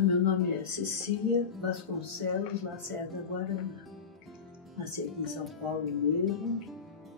Meu nome é Cecília Vasconcelos Lacerda Guarana. Nasci aqui em São Paulo mesmo.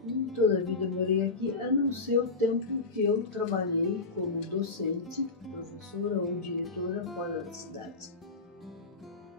E toda a vida morei aqui, a não ser o tempo que eu trabalhei como docente, professora ou diretora fora da cidade.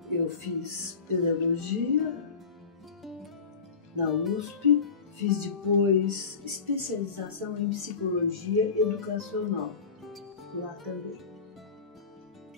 Eu fiz pedagogia na USP, fiz depois especialização em psicologia educacional lá também.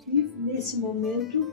E nesse momento,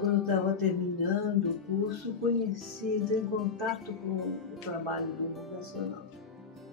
quando eu estava terminando o curso, entrei em contato com o trabalho do educacional.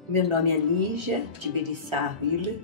Meu nome é Lígia Tibiriçá Willer.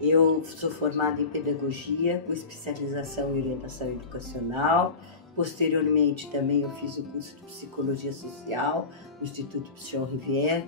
Eu sou formada em pedagogia com especialização em orientação educacional. Posteriormente também eu fiz o curso de psicologia social no Instituto Pichon Rivière.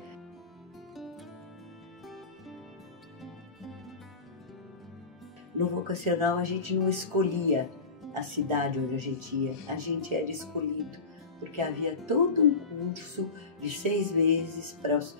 No vocacional a gente não escolhia a cidade onde a gente era escolhido, porque havia todo um curso de 6 meses para os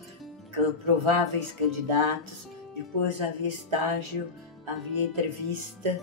prováveis candidatos, depois havia estágio, havia entrevista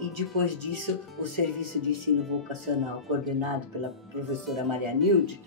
e depois disso o serviço de ensino vocacional, coordenado pela professora Maria Nilde,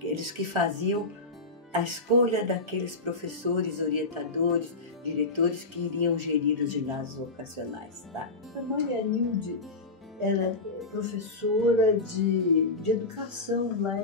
eles que faziam a escolha daqueles professores, orientadores, diretores que iriam gerir os ginásios vocacionais. Tá? A Maria Nilde era professora de educação lá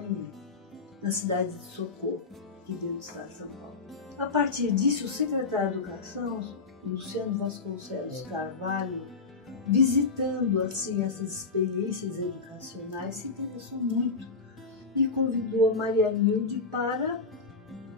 na cidade de Socorro, aqui dentro do estado de São Paulo. A partir disso, o secretário de Educação, Luciano Vasconcelos Carvalho, visitando assim essas experiências educacionais, se interessou muito e convidou a Maria Nilde para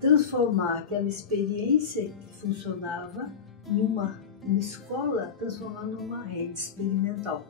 transformar aquela experiência que funcionava numa escola, transformar numa rede experimental.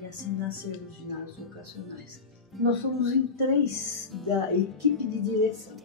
E assim nasceram os ginásios vocacionais. Nós somos em 3 da equipe de direção.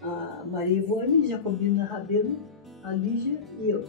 A Maria Ivone, Jacobina Rabelo, a Lígia e eu.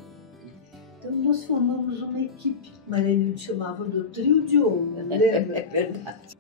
Então nós formamos uma equipe. Maria Nilde chamava do Trio de Ouro, lembra? É verdade.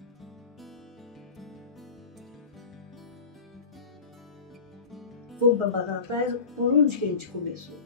Fomos para Batatais, por onde que a gente começou?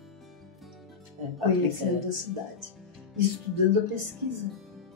Conhecendo a cidade, estudando a pesquisa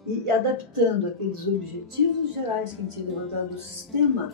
e adaptando aqueles objetivos gerais que a gente tinha levantado do sistema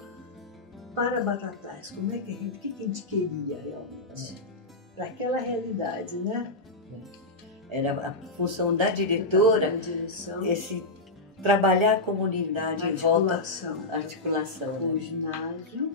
para Batatais. Como é que o que a gente queria realmente? Para aquela realidade, né? Era a função da diretora, esse trabalhar a comunidade em volta, articulação com né? o ginásio,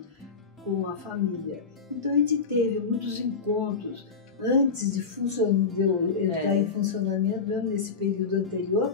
com a família. Então a gente teve muitos encontros antes de entrar em funcionamento, mesmo nesse período anterior,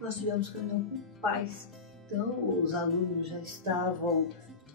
nós tivemos reunião com pais. Então os alunos já estavam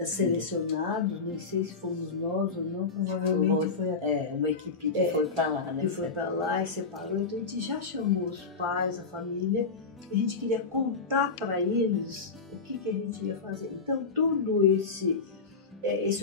selecionados, não sei se fomos nós ou não, provavelmente foi uma equipe que foi para lá, né? Que foi para lá e separou, então a gente já chamou os pais, a família, e a gente queria contar para eles o que a gente ia fazer. Então todo esse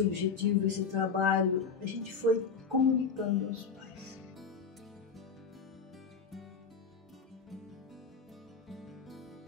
objetivo, esse trabalho, a gente foi comunicando aos pais.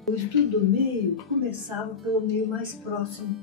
O estudo do meio começava pelo meio mais próximo,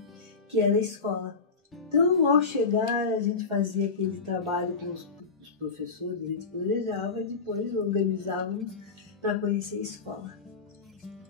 que era a escola. Então, ao chegar, a gente fazia aquele trabalho com os professores, a gente planejava e depois organizávamos para conhecer a escola.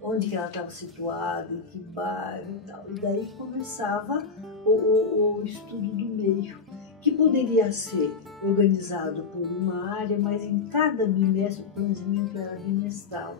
Onde que ela estava situada, em que bairro e tal. E daí começava o estudo do meio, que poderia ser organizado por uma área, mas em cada bimestre, o planejamento era bimestral.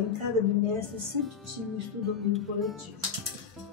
Em cada bimestre sempre tinha um estudo do meio coletivo.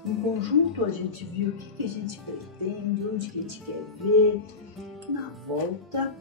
Em conjunto a gente viu o que a gente pretende, onde que a gente quer ver. Na volta,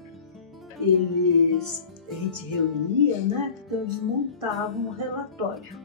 a gente reunia, né? Então eles montavam um relatório.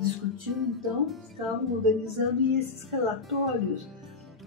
Discutiam então, ficavam organizando e esses relatórios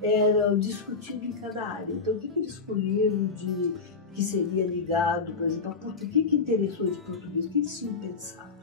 eram discutidos em cada área. Então o que eles escolheram que seria ligado, por exemplo, o que interessou de português, o que eles tinham pensado?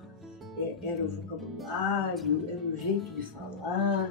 Era o vocabulário, era o jeito de falar,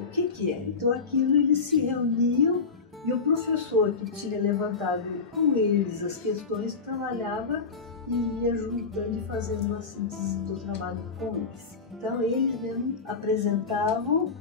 o que era? Então aquilo eles se reuniam e o professor que tinha levantado com eles as questões trabalhava e ia juntando e fazendo uma síntese do trabalho com eles. Então eles mesmo apresentavam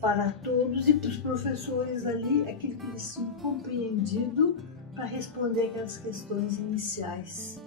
para todos e para os professores ali aquilo que eles tinham compreendido para responder aquelas questões iniciais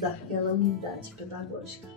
daquela unidade pedagógica.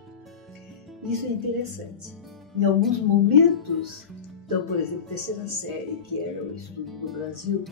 Isso é interessante. Em alguns momentos, então, por exemplo, terceira série, que era o estudo do Brasil,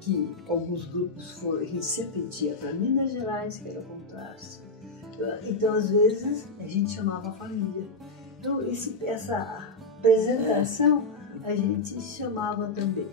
que alguns grupos foram, a gente sempre ia para Minas Gerais, que era contraste. Então, às vezes, a gente chamava a família. Então, essa apresentação a gente chamava também.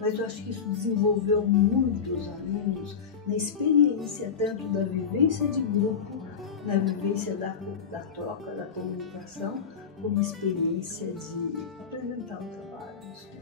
Mas eu acho que isso desenvolveu muito os alunos na experiência tanto da vivência de grupo, na vivência da troca, da comunicação, como experiência de apresentar o trabalho,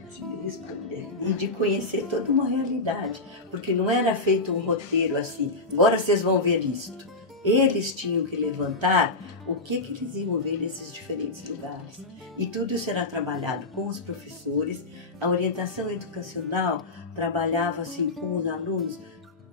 de responder. E de conhecer toda uma realidade, porque não era feito um roteiro assim, agora vocês vão ver isto. Eles tinham que levantar o que eles iam ver nesses diferentes lugares. E tudo isso era trabalhado com os professores. A orientação educacional trabalhava assim com os alunos.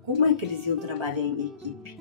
Como é que eles iam trabalhar em equipe?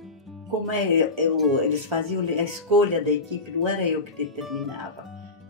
Como eles faziam a escolha da equipe, não era eu que determinava.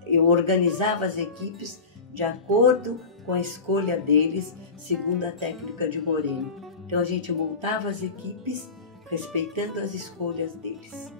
Eu organizava as equipes de acordo com a escolha deles, segundo a técnica de Moreno. Então a gente montava as equipes respeitando as escolhas deles.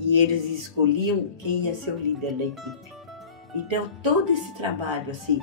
E eles escolhiam quem ia ser o líder da equipe. Então, todo esse trabalho, assim,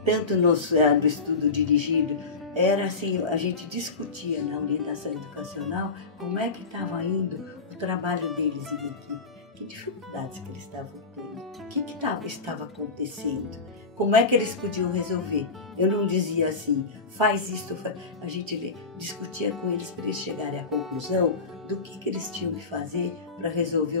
tanto no estudo dirigido, era assim, a gente discutia na orientação educacional como é que estava indo o trabalho deles em equipe, que dificuldades que eles estavam tendo, o que estava acontecendo, como é que eles podiam resolver. Eu não dizia assim, faz isto, a gente discutia com eles para eles chegarem à conclusão do que eles tinham que fazer para resolver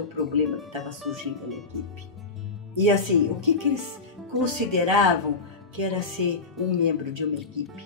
o problema que estava surgindo na equipe. E assim, o que eles consideravam que era ser um membro de uma equipe,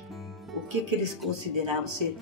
o que eles consideravam ser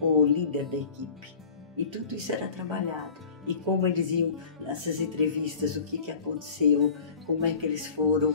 o líder da equipe. E tudo isso era trabalhado. E como eles iam nessas entrevistas, o que aconteceu, como é que eles foram,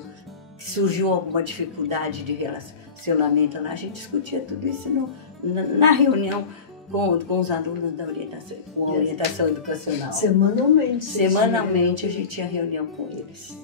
surgiu alguma dificuldade de relacionamento lá, a gente discutia tudo isso na reunião com os alunos da orientação, com a orientação educacional. Semanalmente. Semanalmente a gente tinha reunião com eles.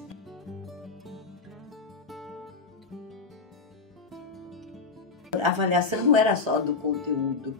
A avaliação não era só do conteúdo,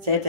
certo?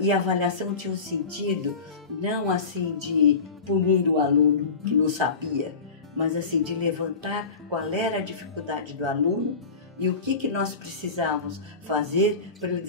E a avaliação tinha um sentido, não assim de punir o aluno que não sabia, mas assim de levantar qual era a dificuldade do aluno e o que nós precisávamos fazer para ele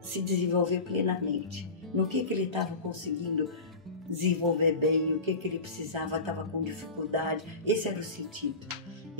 se desenvolver plenamente. No que ele estava conseguindo desenvolver bem, o que ele precisava, estava com dificuldade. Esse era o sentido.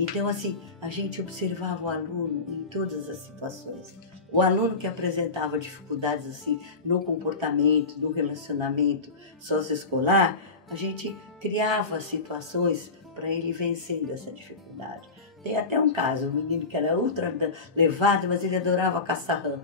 Então, assim, a gente observava o aluno em todas as situações. O aluno que apresentava dificuldades assim no comportamento, no relacionamento socioescolar, a gente criava situações para ele vencendo essa dificuldade. Tem até um caso, um menino que era ultra levado, mas ele adorava caçar rã.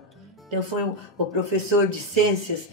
Então o professor de ciências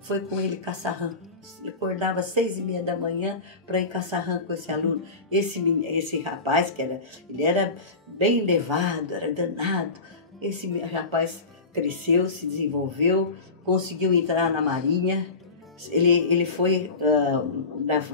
foi com ele caçar rã. Ele acordava às 6h30 da manhã para ir caçar rã com esse aluno. Esse rapaz, ele era bem levado, era danado. Esse rapaz cresceu, se desenvolveu, conseguiu entrar na Marinha. Ele foi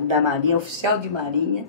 da Marinha, oficial de Marinha,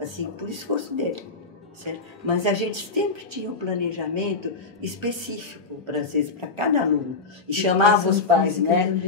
assim, por esforço dele. Certo? Mas a gente sempre tinha um planejamento específico para cada aluno. E chamava os pais, né?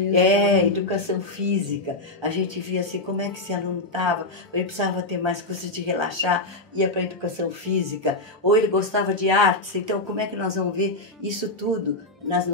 Educação física. A gente via assim como é que esse aluno estava. Ele precisava ter mais coisas de relaxar, ia para a educação física. Ou ele gostava de artes. Então, como é que nós vamos ver isso tudo? Nós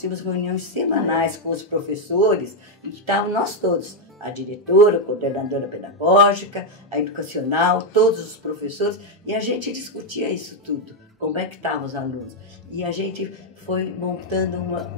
tínhamos reuniões semanais com os professores, e que estavam nós todos. A diretora, a coordenadora pedagógica, a educacional, todos os professores, e a gente discutia isso tudo, como é que estavam os alunos. E a gente foi montando uma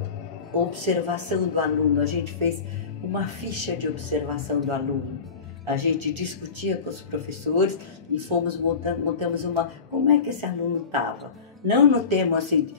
observação do aluno, a gente fez uma ficha de observação do aluno. A gente discutia com os professores e montamos como é que esse aluno estava. Não no tema assim,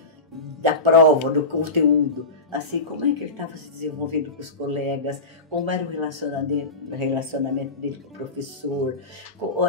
da prova, do conteúdo, assim, como é que ele estava se desenvolvendo com os colegas, como era o relacionamento dele com o professor,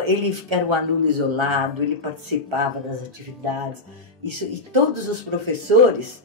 ele era um aluno isolado, ele participava das atividades, e todos os professores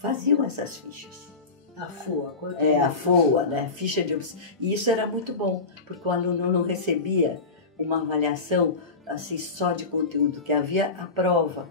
faziam essas fichas. A FOA. A FOA, né? Ficha de observação. E isso era muito bom, porque o aluno não recebia uma avaliação assim, só de conteúdo, que havia a prova.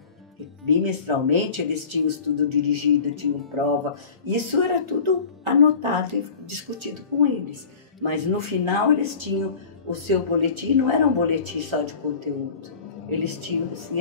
Bimestralmente eles tinham estudo dirigido, tinham prova, isso era tudo anotado e discutido com eles. Mas no final eles tinham o seu boletim, não era um boletim só de conteúdo, eles tinham assim,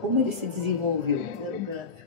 como ele se desenvolveu,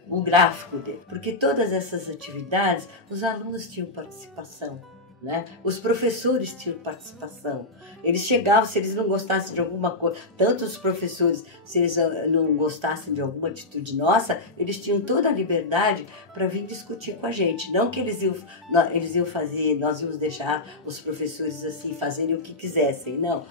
o gráfico dele. Porque todas essas atividades, os alunos tinham participação. Né? Os professores tinham participação. Eles chegavam, se eles não gostassem de alguma coisa, tanto os professores, se eles não gostassem de alguma atitude nossa, eles tinham toda a liberdade para vir discutir com a gente. Não que eles iam fazer, nós íamos deixar os professores assim fazerem o que quisessem, não.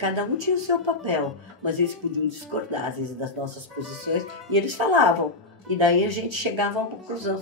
Cada um tinha o seu papel, mas eles podiam discordar às vezes das nossas posições e eles falavam. E daí a gente chegava a uma conclusão.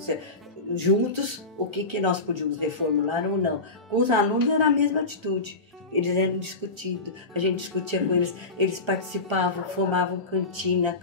Juntos, o que nós podíamos reformular ou não. Com os alunos era a mesma atitude, eles eram discutidos, a gente discutia com eles, eles participavam, formavam cantina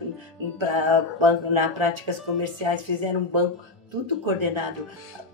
na práticas comerciais, fizeram um banco, tudo coordenado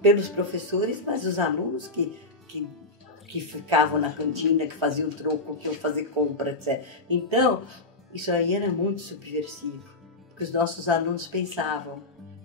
pelos professores, mas os alunos que ficavam na cantina, que faziam troco, que iam fazer compra, etc. Então, isso aí era muito subversivo, porque os nossos alunos pensavam.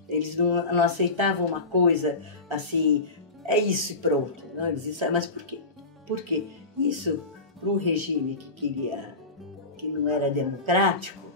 Eles não aceitavam uma coisa assim, é isso e pronto. Não, eles disseram, mas por quê? Por quê? Isso, para um regime que não era democrático,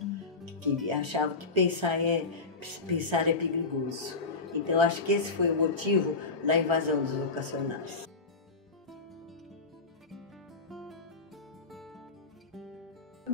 que achava que pensar é perigoso. Então, acho que esse foi o motivo da invasão dos vocacionais.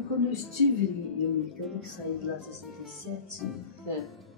Quando eu estive em Americana, que saí de lá em 67,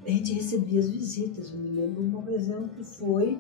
a gente recebia as visitas. Eu me lembro de uma ocasião que foi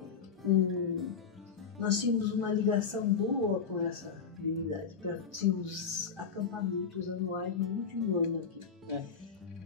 nós tínhamos uma ligação boa com essa comunidade. Tínhamos acampamentos anuais no último ano aqui.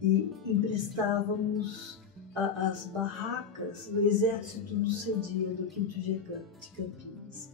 E emprestávamos as barracas do exército do cedia, do 5º de Campinas.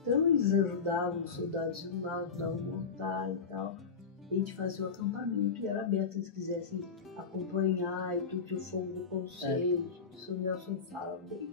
Então eles ajudavam, os soldados iam lá, ajudavam a montar e tal. A gente fazia o acampamento e era aberto se eles quisessem acompanhar, e tudo tinha o fogo do conselho, o Sr. Nelson fala bem.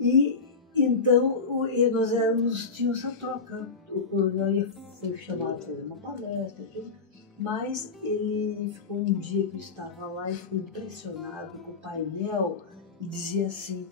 E então nós tínhamos essa troca. O coronel foi chamado para fazer uma palestra, tudo, mas ele ficou um dia que eu estava lá e ficou impressionado com o painel e dizia assim: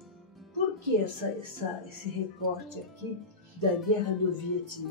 por que esse recorte aqui da guerra do Vietnã?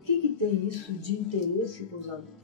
O que tem isso de interesse para os alunos?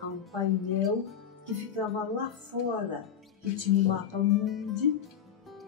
Há um painel que ficava lá fora, que tinha o mapa mundi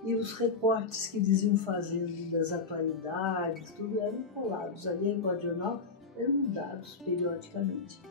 e os recortes que eles iam fazendo das atualidades, tudo eram colados ali, em jornal, eram mudados periodicamente.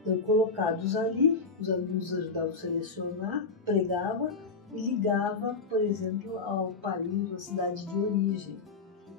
Então, colocados ali, os alunos ajudavam a selecionar, pregava e ligava, por exemplo, ao país, à cidade de origem.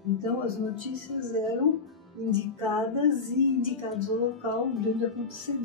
Então, as notícias eram indicadas e indicados ao local de onde aconteceu.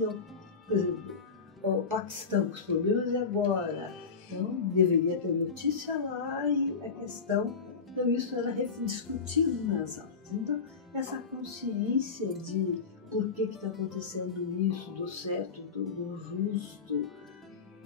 Por exemplo, o Paquistão, os problemas de agora. Então, deveria ter notícia lá e a questão. Então, isso era discutido nas aulas. Então, essa consciência de por que está acontecendo isso, do certo, do justo,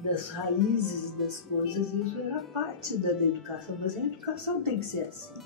das raízes das coisas, isso era parte da educação. Mas a educação tem que ser assim.